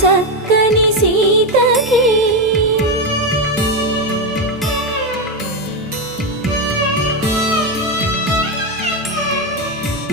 చక్కని సీతకి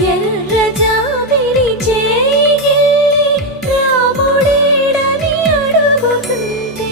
ఎర్ర జాబిలి చేయి రాముడేడని అడుగుతుంటే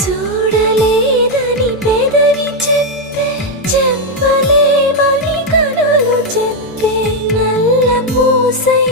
చూడలేదని పెదవి చెప్పే చెప్పలేమని కనులు చెప్పే నల్ల పూసై